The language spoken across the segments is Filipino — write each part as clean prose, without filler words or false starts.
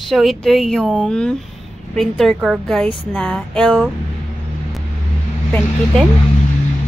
So, ito yung printer ko guys na L2010.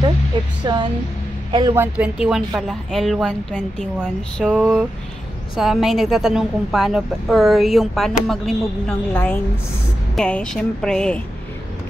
Ito, Epson L121 pala. L121. So, sa may nagtatanong kung paano or yung paano mag-remove ng lines. Okay, syempre,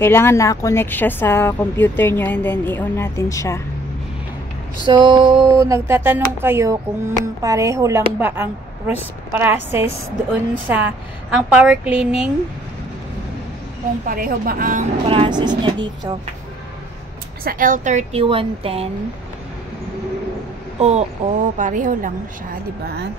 kailangan na-connect siya sa computer nyo and then i-on natin siya. So, nagtatanong kayo kung pareho lang ba ang process doon sa ang power cleaning, kung pareho ba ang process niya dito sa L3110. Oo, pareho lang siya, diba?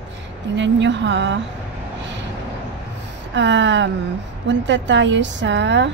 Tingnan nyo ha. Punta tayo sa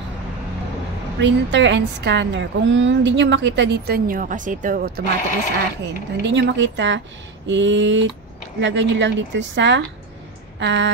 printer and scanner. Kung hindi nyo makita dito nyo, kasi ito automatic na sa akin. Kung hindi nyo makita, ilagay nyo lang dito sa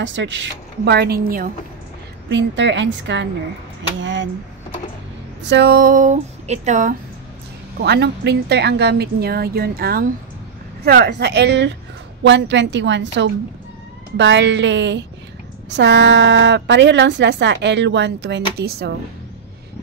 search bar ninyo. Printer and scanner. Ayan. So, ito, kung anong printer ang gamit nyo, yun ang sa L121. So, bale, pareho lang sila sa L120. So,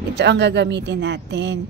ito ang gagamitin natin.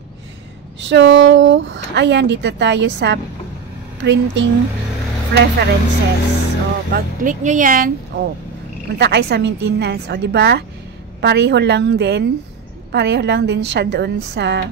So, ayan, dito tayo sa printing preferences. So, pag-click nyo yan, punta kayo sa maintenance. O, diba? Pareho lang din siya doon sa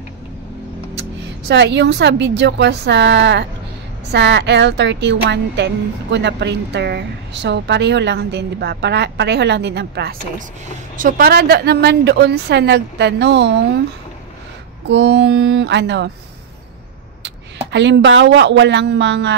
yung sa video ko sa L3110 ko na printer. So, pareho lang din, diba? Pareho lang din ang process. So, para naman doon sa nagtanong kung ano, halimbawa, walang mga,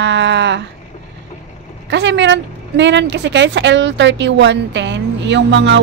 kasi meron kasi kahit sa L3110, yung mga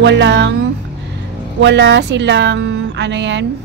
wala silang, ano yan,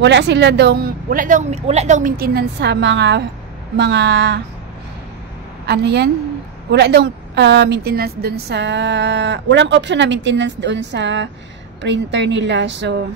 wala daw maintenance sa mga ano yan, wala daw maintenance doon sa, walang option na maintenance doon sa printer nila. So,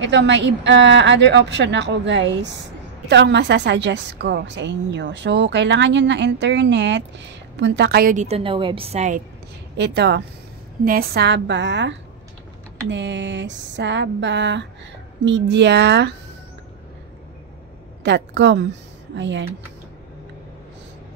ito may other option ako guys. Ito ang masasuggest ko sa inyo. So, kailangan nyo ng internet, punta kayo dito na website. Ito, nesabamedia.com. Ayan.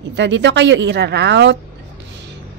Dito kayo i-route.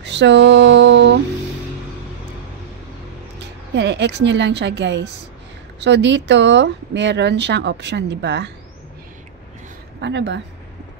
So, yan, i-X nyo lang siya guys. So, dito, meron siyang option, diba? Paano ba?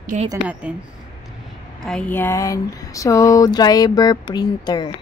Ganito natin. Ayan. So, driver printer.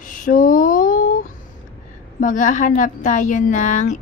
So, maghahanap tayo ng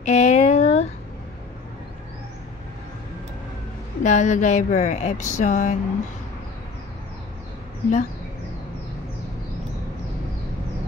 driver, Epson.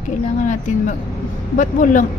Kailangan natin ba't mo lang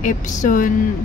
Epson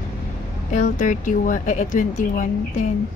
L2110?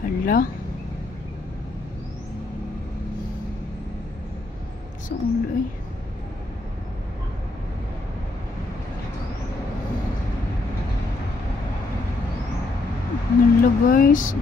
Hala. So, uloy. Hala guys.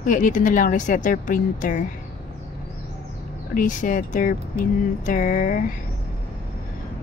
Kaya dito na lang resetter printer.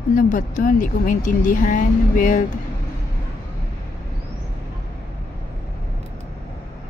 Ano ba to? Hindi ko maintindihan. Build.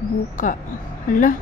Buka. Hala.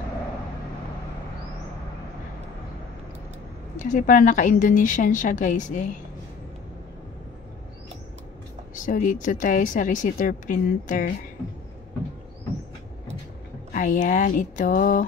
Kasi parang naka-Indonesian siya guys eh. So, dito tayo sa resetter printer. Ayan, ito.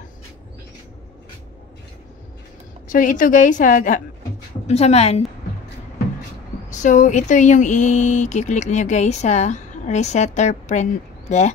So, ito guys ha. So, ito yung i-click nyo guys sa resetter printer.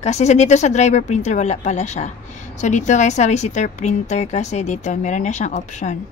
Kasi dito sa driver printer wala pala siya. So, dito kayo sa resetter printer kasi dito meron na siyang option.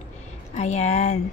Ayan.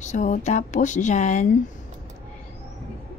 So, tapos dyan,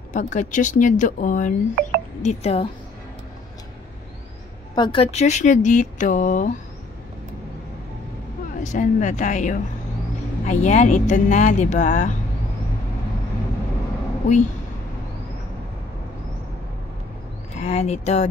pagka-choose nyo doon, dito, pagka-choose nyo dito, saan ba tayo? Ayan, ito na, diba? Uy. Ayan, dito,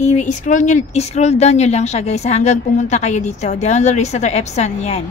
i-scroll down nyo lang siya guys hanggang pumunta kayo dito. Download Restarter Epson, yan.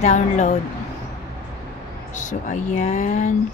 Download. So, ayan.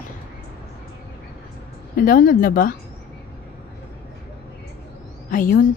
Na-download na ba? Ayun.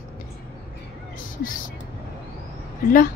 Hala.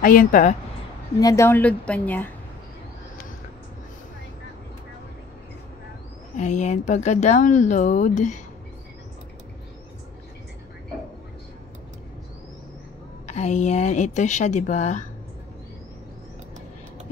Ayun pa. Na-download pa niya. Ayan. Pagka-download, ayan. Ito siya, diba?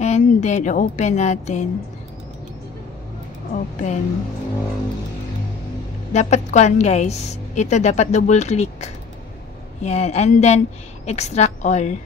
And then, open natin. Open. Dapat guys. Ito dapat double click. Yan. And then, extract all.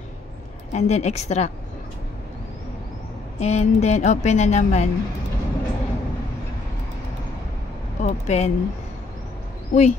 And then, extract. And then, open na naman. Open. Uy.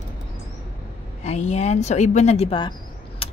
Ayan. So, iba na, diba?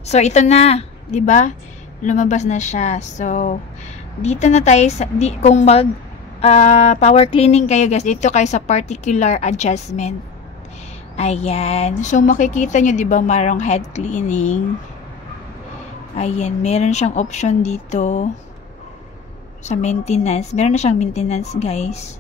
So, ito na. Diba? Lumabas na siya. So, dito na tayo sa, kung power cleaning kayo guys, dito kayo sa particular adjustment. Ayan. So, makikita nyo, diba, marong head cleaning. Ayan. Meron siyang option dito sa maintenance. Meron na siyang maintenance, guys.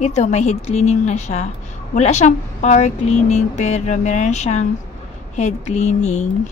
Ito, may head cleaning na siya. Wala siyang power cleaning, pero meron siyang head cleaning.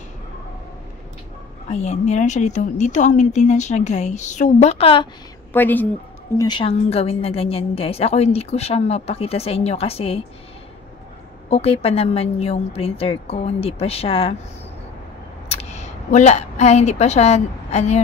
Ayan. Meron siya dito. Dito ang maintenance siya, guys. So, baka pwede nyo siyang gawin na ganyan, guys. Ako, hindi ko siya mapakita sa inyo kasi okay pa naman yung printer ko. Hindi pa siya hindi pa siya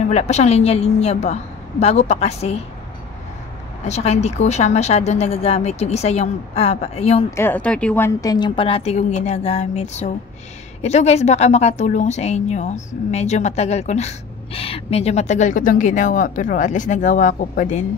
wala pa siyang linya-linya ba. Bago pa kasi. At saka hindi ko siya masyado nagagamit. Yung isa yung 3110 yung parati kong ginagamit. So, ito guys, baka makatulong sa inyo. Medyo matagal ko tong ginawa, pero at least nagawa ko pa din.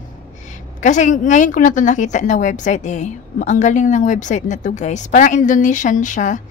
Kasi ngayon ko na to nakita na website eh. Ang galing ng website na to guys. Parang Indonesian siya.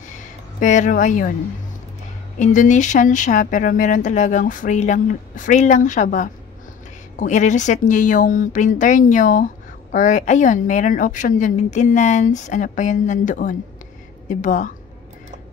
Pero ayun. Indonesian siya pero meron talagang free lang siya ba. Kung i-reset nyo yung printer nyo or ayun, meron option din maintenance, ano pa yun nandoon. 'Di ba?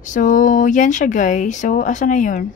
So, yan siya guys. So, asa na yun?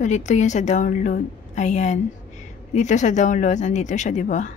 So, dito yun sa download. Ayan. Dito sa download, nandito siya, diba?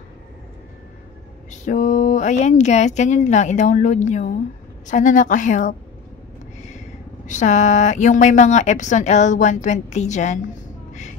So, ayan guys. Ganyan lang. I-download nyo. Sana naka-help. Yung may mga Epson L120 dyan.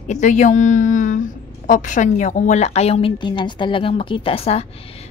Ito yung option nyo. Kung wala kayong maintenance, talagang makita sa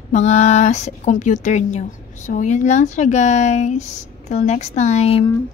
mga computer nyo. So, yun lang siya guys. Till next time.